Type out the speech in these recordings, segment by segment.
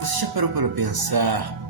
Você já parou para pensar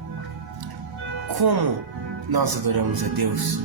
como nós adoramos a Deus?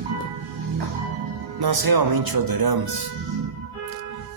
Nós realmente o adoramos?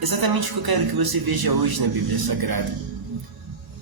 Exatamente o que eu quero que você veja hoje na Bíblia Sagrada.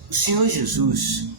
O Senhor Jesus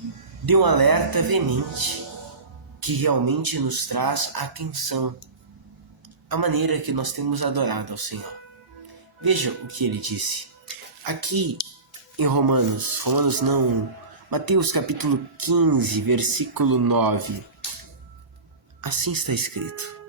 deu um alerta veemente que realmente nos traz atenção à maneira que nós temos adorado ao Senhor. Veja o que ele disse. Aqui em Mateus capítulo 15, versículo 9. Assim está escrito: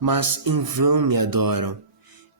mas em vão me adoram,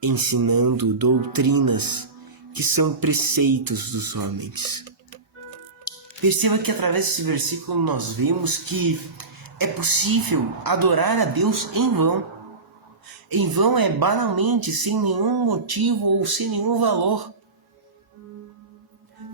ensinando doutrinas que são preceitos dos homens. Perceba que através desse versículo nós vemos que é possível adorar a Deus em vão. Em vão é banalmente, sem nenhum motivo ou sem nenhum valor.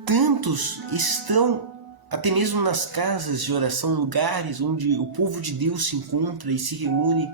Tantos estão até mesmo nas casas de oração, lugares onde o povo de Deus se encontra e se reúne,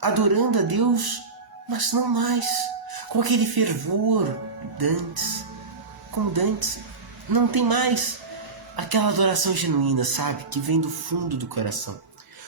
adorando a Deus, mas não mais com aquele fervor como dantes. Não tem mais aquela adoração genuína, sabe? Que vem do fundo do coração.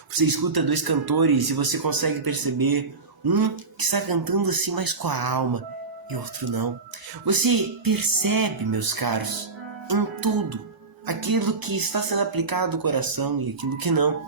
Você escuta dois cantores e você consegue perceber um que está cantando assim mais com a alma e outro não. Você percebe, meus caros, em tudo aquilo que está sendo aplicado ao coração e aquilo que não.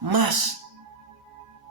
Mas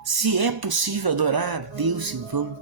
se é possível adorar a Deus em vão,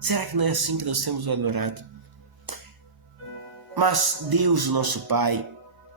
será que não é assim que nós temos adorado? Mas Deus, o nosso Pai,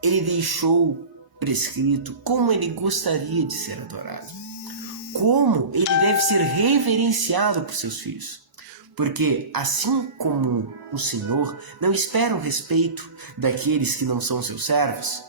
Ele deixou prescrito como Ele gostaria de ser adorado, como Ele deve ser reverenciado por seus filhos. Porque assim como o Senhor não espera o respeito daqueles que não são seus servos,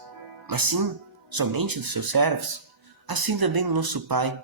mas sim somente dos seus servos, assim também o nosso Pai,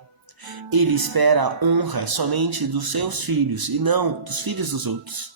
Ele espera a honra somente dos seus filhos e não dos filhos dos outros.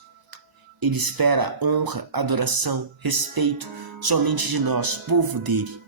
Ele espera honra, adoração, respeito somente de nós, povo dele.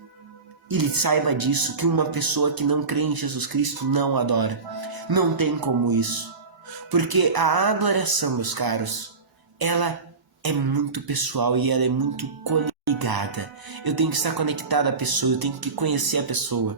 Ele saiba disso, que uma pessoa que não crê em Jesus Cristo não adora. Não tem como isso. Porque a adoração, meus caros, ela é muito pessoal e ela é muito coligada. Eu tenho que estar conectado à pessoa, eu tenho que conhecer a pessoa.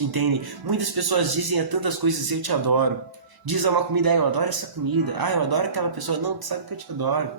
Entende? Muitas pessoas dizem tantas coisas: eu te adoro. Diz a uma comida: eu adoro essa comida. Eu adoro aquela pessoa. Não, tu sabe que eu te adoro.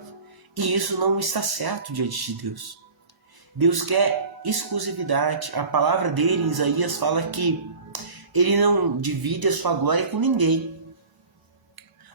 E isso não está certo diante de Deus. Deus quer exclusividade. A palavra dele, em Isaías, fala que ele não divide a sua glória com ninguém.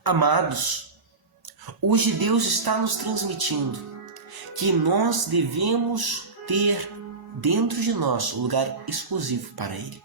Amados, hoje Deus está nos transmitindo que nós devemos ter dentro de nós um lugar exclusivo para Ele.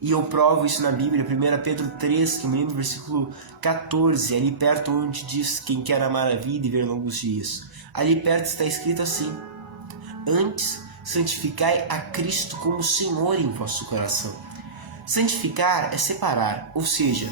E eu provo isso na Bíblia, 1 Pedro 3, que me lembro, versículo 14, ali perto onde diz: quem quer amar a vida e ver longos dias. Ali perto está escrito assim: antes, santificai a Cristo como Senhor em vosso coração. Santificar é separar, ou seja,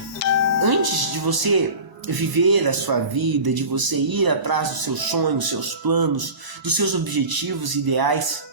antes de você viver a sua vida, de você ir atrás dos seus sonhos, seus planos, dos seus objetivos, ideais,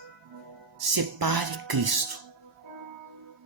separe Cristo.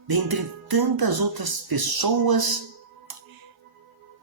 Dentre tantas outras pessoas,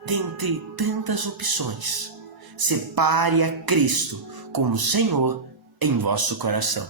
dentre tantas opções, separe a Cristo como Senhor em vosso coração.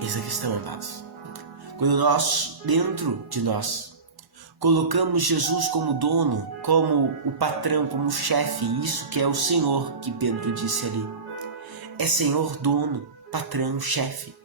Eis a questão, amados. Quando nós, dentro de nós, colocamos Jesus como dono, como o patrão, como o chefe, isso que é o Senhor que Pedro disse ali. É Senhor, dono, patrão, chefe.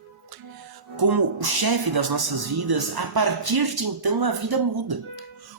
Como o chefe das nossas vidas, a partir de então a vida muda.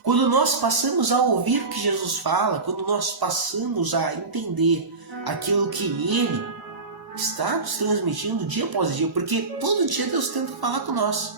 Quando nós passamos a ouvir o que Jesus fala, quando nós passamos a entender aquilo que Ele está nos transmitindo dia após dia, porque todo dia Deus tenta falar com nós.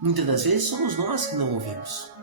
Muitas das vezes somos nós que não ouvimos.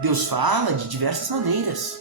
Deus fala de diversas maneiras.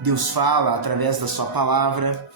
Deus fala através da sua palavra.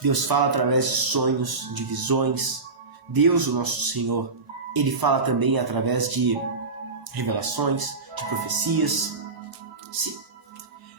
Deus fala através de sonhos, de visões. Deus, o nosso Senhor, Ele fala também através de revelações, de profecias. Sim.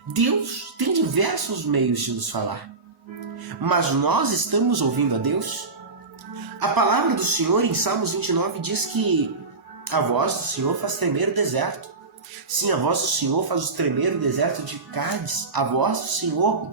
Deus tem diversos meios de nos falar. Mas nós estamos ouvindo a Deus? A palavra do Senhor em Salmos 29 diz que a voz do Senhor faz tremer o deserto. Sim, a voz do Senhor faz tremer o deserto de Cádiz. A voz do Senhor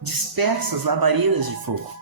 dispersa as labaredas de fogo.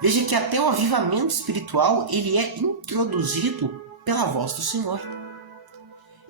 Veja que até o avivamento espiritual ele é introduzido pela voz do Senhor.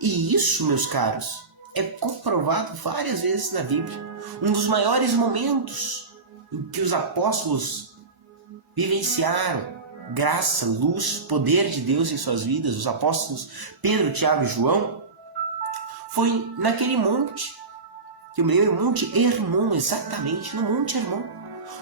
E isso, meus caros, é comprovado várias vezes na Bíblia. Um dos maiores momentos em que os apóstolos vivenciaram graça, luz, poder de Deus em suas vidas, os apóstolos Pedro, Tiago e João, foi naquele monte, que eu me lembro, o Monte Hermon, exatamente, no Monte Hermon,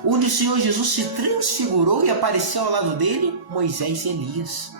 onde o Senhor Jesus se transfigurou e apareceu ao lado dele Moisés e Elias.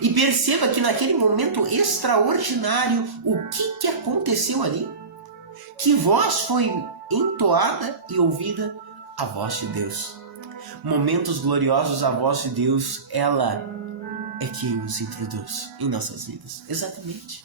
E perceba que naquele momento extraordinário, o que aconteceu ali? Que voz foi entoada e ouvida? A voz de Deus. Momentos gloriosos, a voz de Deus, ela é que os introduz em nossas vidas. Exatamente.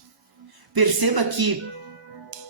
Perceba que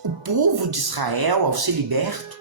o povo de Israel, ao ser liberto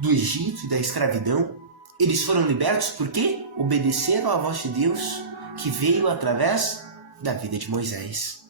do Egito e da escravidão, eles foram libertos porque obedeceram à voz de Deus que veio através da vida de Moisés.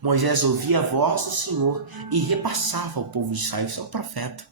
Moisés ouvia a voz do Senhor e repassava ao povo de Israel. Isso é o profeta.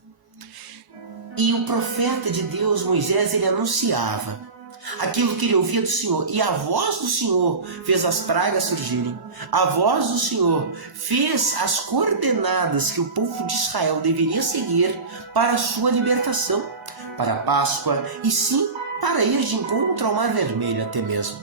E o profeta de Deus, Moisés, ele anunciava aquilo que ele ouvia do Senhor. E a voz do Senhor fez as pragas surgirem. A voz do Senhor fez as coordenadas que o povo de Israel deveria seguir para a sua libertação, para a Páscoa e sim para ir de encontro ao Mar Vermelho até mesmo,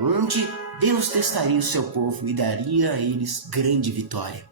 onde Deus testaria o seu povo e daria a eles grande vitória.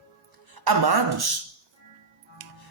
Amados,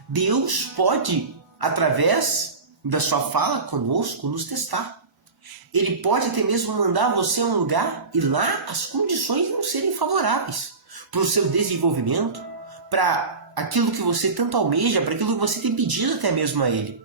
Deus pode, através da sua fala conosco, nos testar. Ele pode até mesmo mandar você a um lugar e lá as condições não serem favoráveis para o seu desenvolvimento, para aquilo que você tanto almeja, para aquilo que você tem pedido até mesmo a Ele.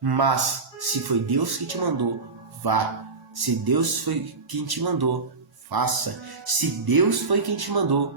Mas se foi Deus que te mandou, vá. Se Deus foi quem te mandou, faça. Se Deus foi quem te mandou,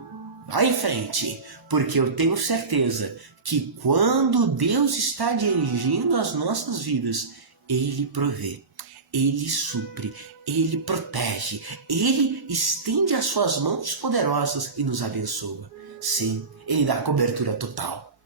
vá em frente, porque eu tenho certeza que quando Deus está dirigindo as nossas vidas, Ele provê, Ele supre, Ele protege, Ele estende as suas mãos poderosas e nos abençoa. Sim, Ele dá cobertura total.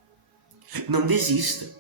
Não desista.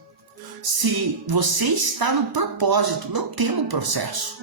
Se você está no propósito, não tema o processo.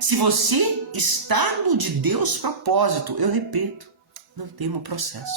Se você está no de Deus propósito, eu repito, não tema o processo.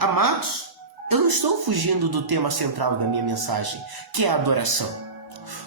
Amados, eu não estou fugindo do tema central da minha mensagem, que é a adoração.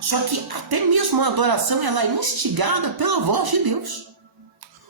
Só que até mesmo a adoração ela é instigada pela voz de Deus.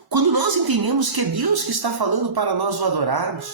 Quando nós entendemos que é Deus que está falando para nós o adorarmos,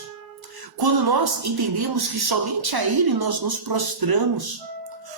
quando nós entendemos que somente a Ele nós nos prostramos,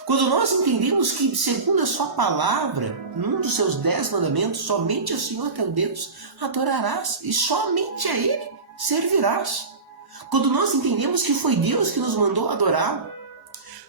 quando nós entendemos que, segundo a sua palavra, num dos seus 10 mandamentos, somente ao Senhor teu Deus adorarás e somente a Ele servirás. Quando nós entendemos que foi Deus que nos mandou adorar,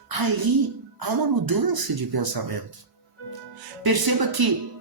aí há uma mudança de pensamento. Perceba que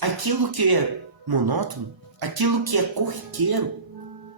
aquilo que é monótono, aquilo que é corriqueiro,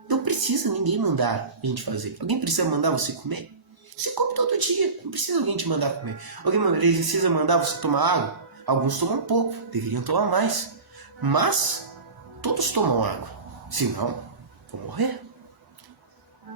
não precisa ninguém mandar a gente fazer. Alguém precisa mandar você comer? Você come todo dia, não precisa alguém te mandar comer. Alguém precisa mandar você tomar água? Alguns tomam pouco, deveriam tomar mais. Mas todos tomam água, senão vão morrer.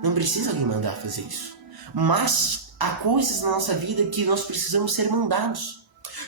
Não precisa alguém mandar fazer isso. Mas há coisas na nossa vida que nós precisamos ser mandados.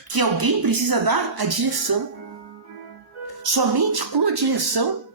Que alguém precisa dar a direção. Somente com a direção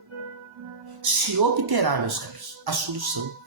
se obterá, meus caros, a solução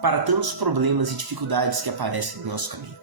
para tantos problemas e dificuldades que aparecem no nosso caminho.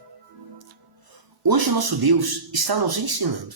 Hoje o nosso Deus está nos ensinando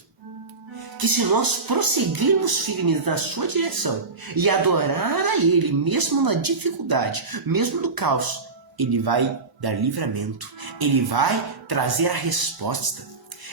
que se nós prosseguirmos firmes na sua direção e adorar a Ele, mesmo na dificuldade, mesmo no caos, Ele vai dar livramento, Ele vai trazer a resposta.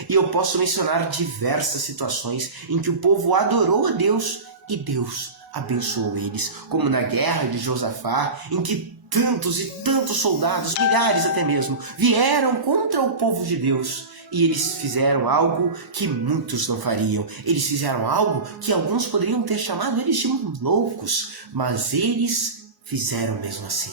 E eu posso mencionar diversas situações em que o povo adorou a Deus e Deus abençoou eles, como na guerra de Josafá, em que tantos e tantos soldados, milhares até mesmo, vieram contra o povo de Deus. E eles fizeram algo que muitos não fariam. Eles fizeram algo que alguns poderiam ter chamado eles de loucos. Mas eles fizeram mesmo assim.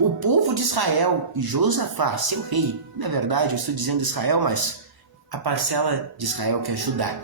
O povo de Israel e Josafá, seu rei, na verdade eu estou dizendo Israel, mas a parcela de Israel que é Judá.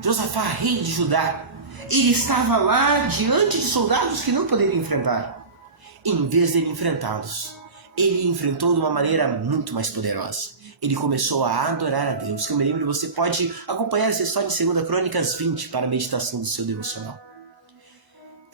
Josafá, rei de Judá, ele estava lá diante de soldados que não poderiam enfrentar. em vez dele enfrentá-los, ele enfrentou de uma maneira muito mais poderosa. Ele começou a adorar a Deus. Que eu me lembro, você pode acompanhar essa história em 2 Crônicas 20 para a meditação do seu devocional.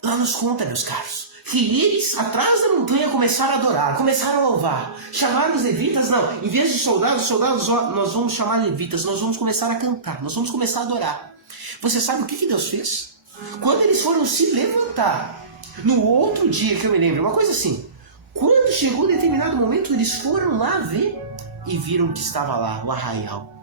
Lá nos conta, meus caros, que eles, atrás da montanha, começaram a adorar, começaram a louvar. Chamaram os levitas, não. Em vez de soldados, nós vamos chamar levitas. Nós vamos começar a cantar, nós vamos começar a adorar. Você sabe o que Deus fez? Quando eles foram se levantar, no outro dia, que eu me lembro, uma coisa assim, quando chegou um determinado momento, eles foram lá ver e viram que estava lá o arraial,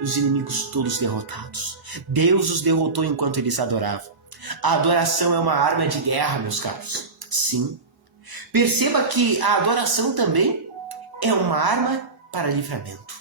os inimigos todos derrotados. Deus os derrotou enquanto eles adoravam. A adoração é uma arma de guerra, meus caros. Sim. Perceba que a adoração também é uma arma para livramento.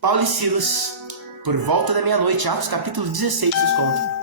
Paulo e Silas, por volta da meia-noite, Atos capítulo 16, nos conta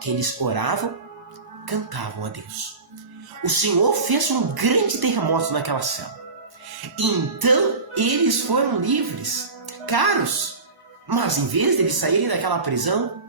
que eles oravam, cantavam a Deus. O Senhor fez um grande terremoto naquela cela. Então eles foram livres, caros. Mas em vez de eles saírem daquela prisão,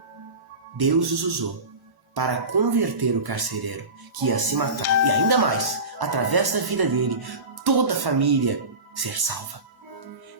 Deus os usou para converter o carcereiro que ia se matar. E ainda mais, através da vida dele, toda a família ser salva.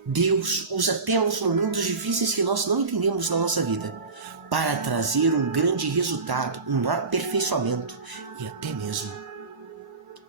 Deus usa até os momentos difíceis que nós não entendemos na nossa vida para trazer um grande resultado, um aperfeiçoamento e até mesmo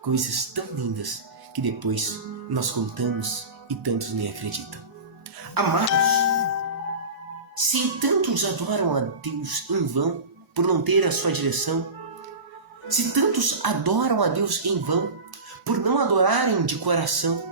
coisas tão lindas que depois nós contamos e tantos nem acreditam. Amados, se tantos adoram a Deus em vão por não ter a sua direção, se tantos adoram a Deus em vão por não adorarem de coração,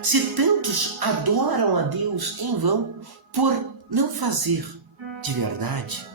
se tantos adoram a Deus em vão por não fazer de verdade,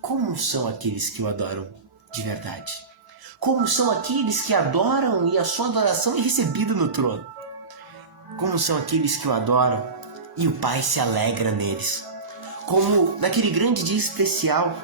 como são aqueles que o adoram de verdade? Como são aqueles que adoram e a sua adoração é recebida no trono? Como são aqueles que o adoram e o Pai se alegra neles? Como naquele grande dia especial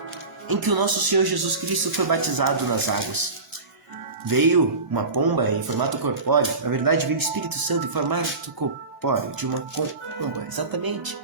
em que o nosso Senhor Jesus Cristo foi batizado nas águas. Veio uma pomba em formato corpóreo, na verdade veio o Espírito Santo em formato corpóreo, de uma pomba, exatamente.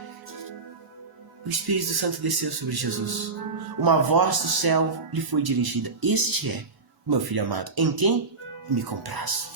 O Espírito Santo desceu sobre Jesus. Uma voz do céu lhe foi dirigida: este é o meu Filho amado, em quem me comprazo.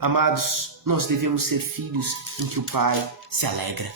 Amados, nós devemos ser filhos em que o Pai se alegra.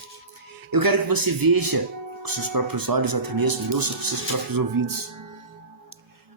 Eu quero que você veja com seus próprios olhos até mesmo, e ouça com seus próprios ouvidos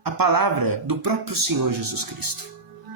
a palavra do próprio Senhor Jesus Cristo.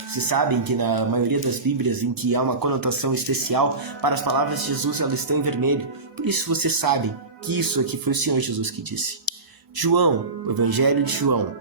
Vocês sabem que na maioria das Bíblias em que há uma conotação especial para as palavras de Jesus, elas estão em vermelho. Por isso vocês sabem que isso aqui foi o Senhor Jesus que disse. João, o Evangelho de João,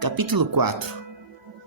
capítulo 4,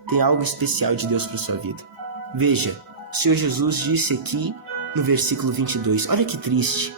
tem algo especial de Deus para a sua vida. Veja, o Senhor Jesus disse aqui no versículo 22, olha que triste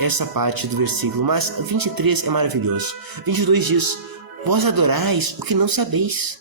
essa parte do versículo, mas 23 é maravilhoso. 22 diz: vós adorais o que não sabeis.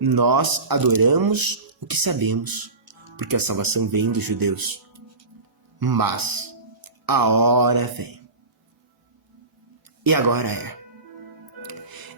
Nós adoramos o que sabemos, porque a salvação vem dos judeus. Mas a hora vem, e agora é,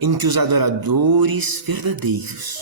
em que os adoradores verdadeiros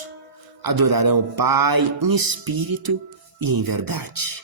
adorarão o Pai em espírito e em verdade.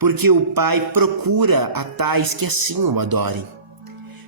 Porque o Pai procura a tais que assim o adorem.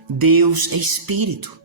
Deus é espírito.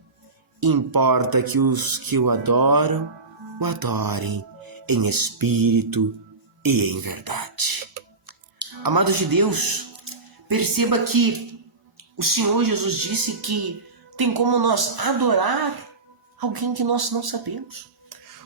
Importa que os que o adorem em espírito e em verdade. Amados de Deus, perceba que o Senhor Jesus disse que tem como nós adorar alguém que nós não sabemos.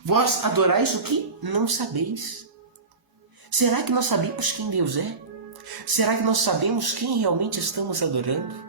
Vós adorais o que não sabeis. Será que nós sabemos quem Deus é? Será que nós sabemos quem realmente estamos adorando?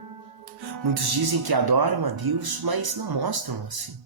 Muitos dizem que adoram a Deus, mas não mostram assim.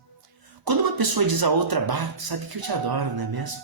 Quando uma pessoa diz a outra: bah, tu sabe que eu te adoro, não é mesmo?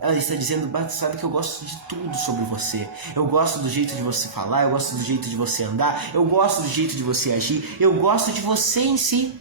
Ela está dizendo: bah, tu sabe que eu gosto de tudo sobre você. Eu gosto do jeito de você falar, eu gosto do jeito de você andar, eu gosto do jeito de você agir, eu gosto de você em si.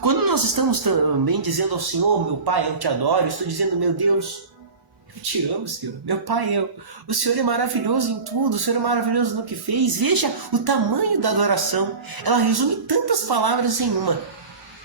Quando nós estamos também dizendo ao Senhor: meu Pai, eu te adoro, eu estou dizendo: meu Deus, eu te amo, Senhor. Meu Pai, o Senhor é maravilhoso em tudo, o Senhor é maravilhoso no que fez. Veja o tamanho da adoração. Ela resume tantas palavras em uma: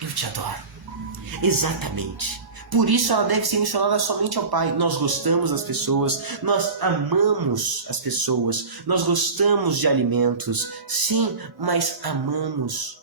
eu te adoro. Exatamente. Por isso ela deve ser mencionada somente ao Pai. Nós gostamos das pessoas, nós amamos as pessoas, nós gostamos de alimentos, sim, mas amamos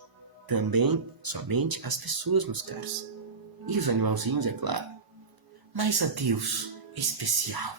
também somente as pessoas, meus caros. E os animalzinhos, é claro. mas a Deus é especial.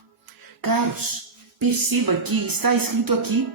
Caros, perceba que está escrito aqui: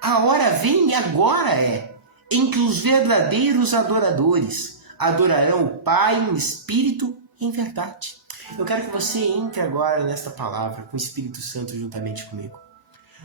a hora vem e agora é, em que os verdadeiros adoradores adorarão o Pai em espírito e em verdade. Eu quero que você entre agora nesta palavra com o Espírito Santo juntamente comigo.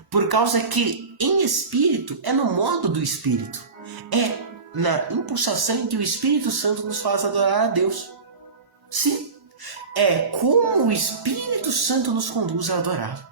Por causa que em espírito é no modo do Espírito. É na impulsação em que o Espírito Santo nos faz adorar a Deus. Sim, é como o Espírito Santo nos conduz a adorá-lo.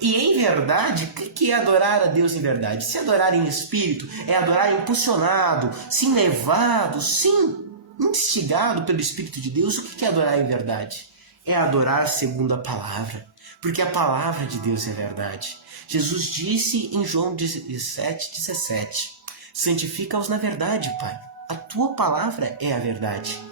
E em verdade, o que é adorar a Deus em verdade? Se adorar em espírito é adorar impulsionado, sim, levado, sim, instigado pelo Espírito de Deus. O que é adorar em verdade? É adorar segundo a palavra, porque a palavra de Deus é verdade. Jesus disse em João 17:17, santifica-os na verdade, Pai. A tua palavra é a verdade.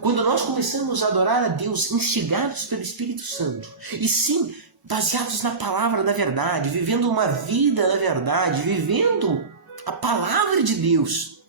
Quando nós começamos a adorar a Deus instigados pelo Espírito Santo, e sim, baseados na palavra da verdade, vivendo uma vida da verdade, vivendo a palavra de Deus,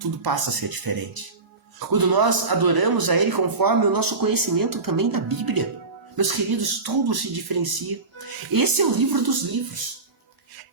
tudo passa a ser diferente. Quando nós adoramos a Ele conforme o nosso conhecimento também da Bíblia, meus queridos, tudo se diferencia. Esse é o livro dos livros.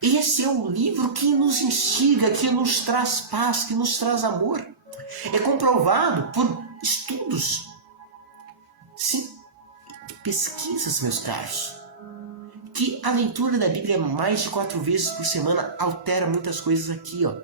Esse é o livro que nos instiga, que nos traz paz, que nos traz amor. É comprovado por estudos, sim, pesquisas, meus caros, que a leitura da Bíblia mais de 4 vezes por semana altera muitas coisas aqui, ó.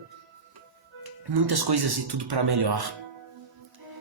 Muitas coisas e tudo para melhor.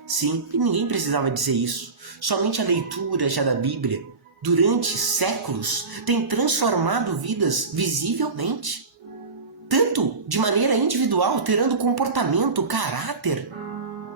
Sim, e ninguém precisava dizer isso. Somente a leitura já da Bíblia, durante séculos, tem transformado vidas visivelmente. Tanto de maneira individual, alterando comportamento, caráter,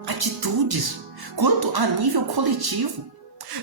atitudes, quanto a nível coletivo,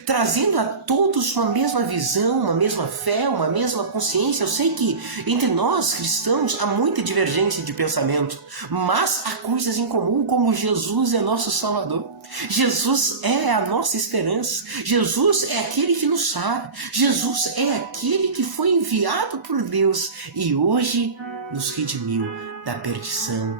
trazendo a todos uma mesma visão, uma mesma fé, uma mesma consciência. Eu sei que entre nós cristãos há muita divergência de pensamento, mas há coisas em comum, como Jesus é nosso Salvador, Jesus é a nossa esperança, Jesus é aquele que nos sara, Jesus é aquele que foi enviado por Deus e hoje nos redimiu da perdição,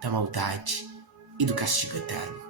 da maldade e do castigo eterno.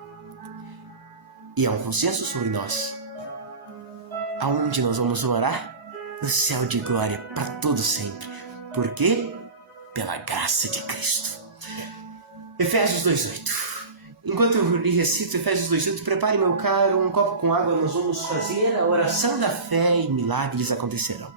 E há um consenso sobre nós. Aonde nós vamos morar? No céu de glória para todo sempre. Por quê? Pela graça de Cristo. Efésios 2:8. Enquanto eu lhe recito Efésios 2:8, prepare, meu caro, um copo com água. Nós vamos fazer a oração da fé e milagres acontecerão.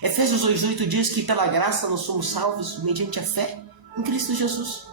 Efésios 2:8 diz que pela graça nós somos salvos mediante a fé em Cristo Jesus.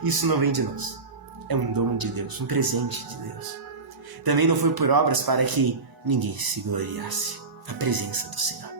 Isso não vem de nós. É um dom de Deus, um presente de Deus. Também não foi por obras para que ninguém se gloriasse. A presença do Senhor.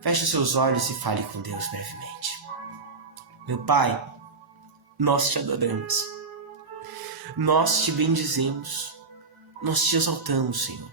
Feche os seus olhos e fale com Deus brevemente. Meu Pai, nós te adoramos. Nós te bendizemos. Nós te exaltamos, Senhor.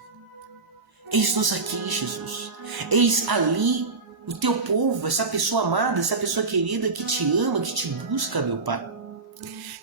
Eis-nos aqui, Jesus. Eis ali o teu povo, essa pessoa amada, essa pessoa querida que te ama, que te busca, meu Pai.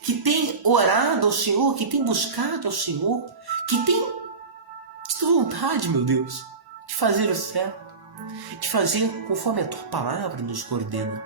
Que tem orado ao Senhor, que tem buscado ao Senhor, que tem vontade, meu Deus, de fazer o certo, de fazer conforme a tua palavra nos coordena.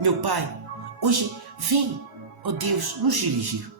Meu Pai, hoje vem, ó Deus, nos dirigir.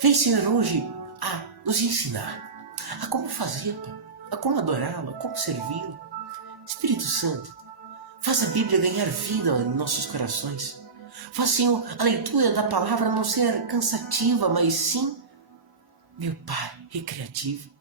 Vem, Senhor, hoje a nos ensinar a como fazer, Pai, a como adorá-lo, a como servi-lo. Espírito Santo, faz a Bíblia ganhar vida em nossos corações. Faz, Senhor, a leitura da palavra não ser cansativa, mas sim, meu Pai, recreativa.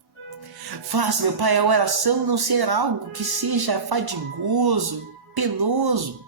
Faz, meu Pai, a oração não ser algo que seja fadigoso, penoso,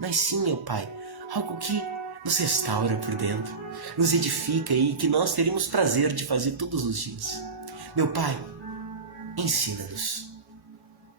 mas sim, meu Pai, algo que nos restaura por dentro, nos edifica e que nós teremos prazer de fazer todos os dias. Meu Pai, ensina-nos.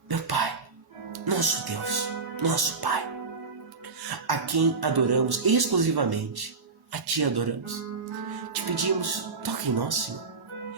Meu Pai, nosso Deus, nosso Pai, a quem adoramos exclusivamente, a Ti adoramos. Te pedimos, toca em nós, Senhor.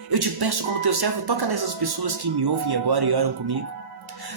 Eu te peço como teu servo, toca nessas pessoas que me ouvem agora e oram comigo.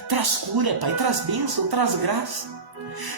Traz cura, Pai, traz bênção, traz graça.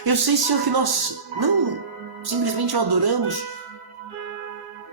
Eu sei, Senhor, que nós não simplesmente o adoramos,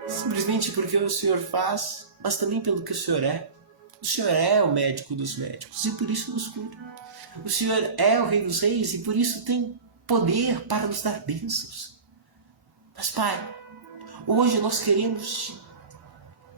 simplesmente porque o Senhor faz, mas também pelo que o Senhor é. O Senhor é o médico dos médicos e por isso nos cura. O Senhor é o Rei dos Reis e por isso tem poder para nos dar bênçãos. Mas, Pai, hoje nós queremos te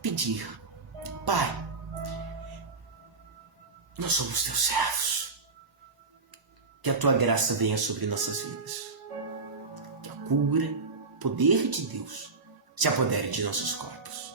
pedir, Pai, Nós somos teus servos. Que a tua graça venha sobre nossas vidas. Que a cura, poder de Deus, se apodere de nossos corpos.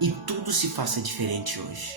E tudo se faça diferente hoje.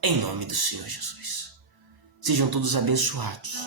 Em nome do Senhor Jesus. Sejam todos abençoados.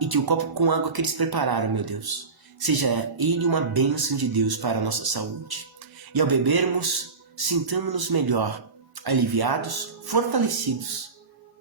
E que o copo com água que eles prepararam, meu Deus, seja ele uma bênção de Deus para a nossa saúde. E ao bebermos, sintamos-nos melhor, aliviados, fortalecidos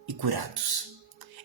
e curados.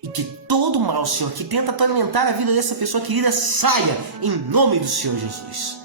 E que todo mal, Senhor, que tenta atormentar a vida dessa pessoa querida, saia em nome do Senhor Jesus.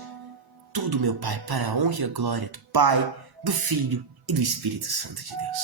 Tudo, meu Pai, para a honra e a glória do Pai, do Filho e do Espírito Santo de Deus.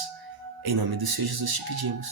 Em nome do Senhor Jesus te pedimos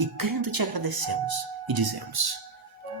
e crendo te agradecemos e dizemos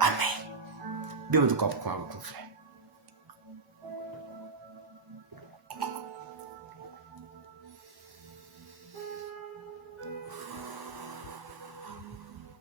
amém. Beba do copo com água com fé.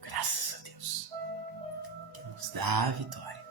Graças a Deus, que nos dá a vitória.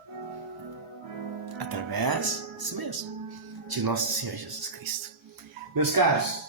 Através, isso mesmo, de nosso Senhor Jesus Cristo. Meus caros,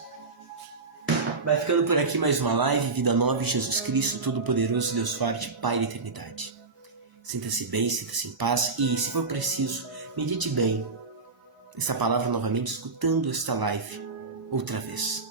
vai ficando por aqui mais uma live, Vida Nova em Jesus Cristo, Todo-Poderoso, Deus Forte, Pai da Eternidade. Sinta-se bem, sinta-se em paz e, se for preciso, medite bem essa palavra novamente, escutando esta live outra vez.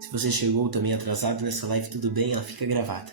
Se você chegou também atrasado nessa live, tudo bem, ela fica gravada.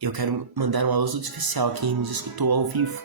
Eu quero mandar um alô todo especial a quem nos escutou ao vivo.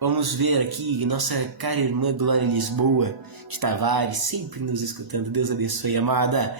Vamos ver aqui nossa cara irmã Glória Lisboa de Tavares, sempre nos escutando. Deus abençoe, amada.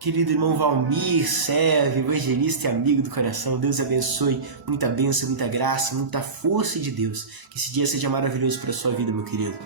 Querido irmão Valmir, servo, evangelista e amigo do coração, Deus abençoe. Muita bênção, muita graça, muita força de Deus. Que esse dia seja maravilhoso para a sua vida, meu querido.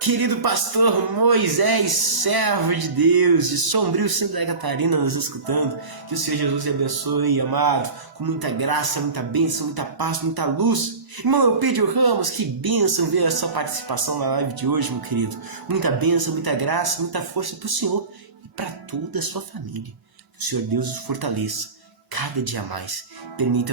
Querido pastor Moisés, servo de Deus, de Sombrio, Santa Catarina, nos escutando. Que o Senhor Jesus te abençoe, amado, com muita graça, muita bênção, muita paz, muita luz. Irmão Eupídio Ramos, que bênção ver a sua participação na live de hoje, meu querido. Muita bênção, muita graça, muita força para o Senhor e para toda a sua família. Que o Senhor Deus os fortaleça cada dia mais. Permita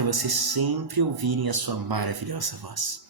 vocês sempre ouvirem a sua maravilhosa voz.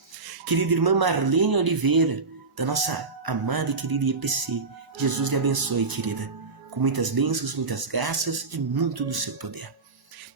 Querida irmã Marlene Oliveira, da nossa amada e querida IPC, Jesus lhe abençoe, querida, com muitas bênçãos, muitas graças e muito do seu poder.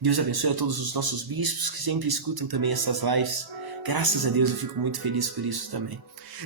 Deus abençoe a todos os nossos bispos que sempre escutam também essas lives. Graças a Deus, eu fico muito feliz por isso também.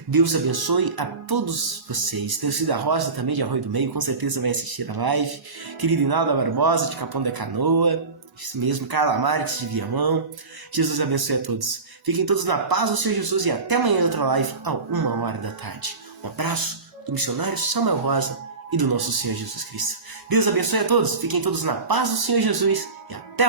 Deus abençoe a todos vocês. Teocida Rosa, também de Arroio do Meio, com certeza vai assistir a live. Querida Inalda Barbosa, de Capão da Canoa. Isso mesmo, Carla Marques, de Viamão. Jesus abençoe a todos. Fiquem todos na paz do Senhor Jesus e até amanhã em outra live, a 1h da tarde. Um abraço do missionário Samuel Rosa e do nosso Senhor Jesus Cristo. Deus abençoe a todos. Fiquem todos na paz do Senhor Jesus e até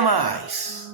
mais.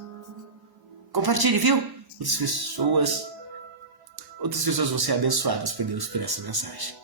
Compartilhe, viu? Outras pessoas vão ser abençoadas por Deus por essa mensagem.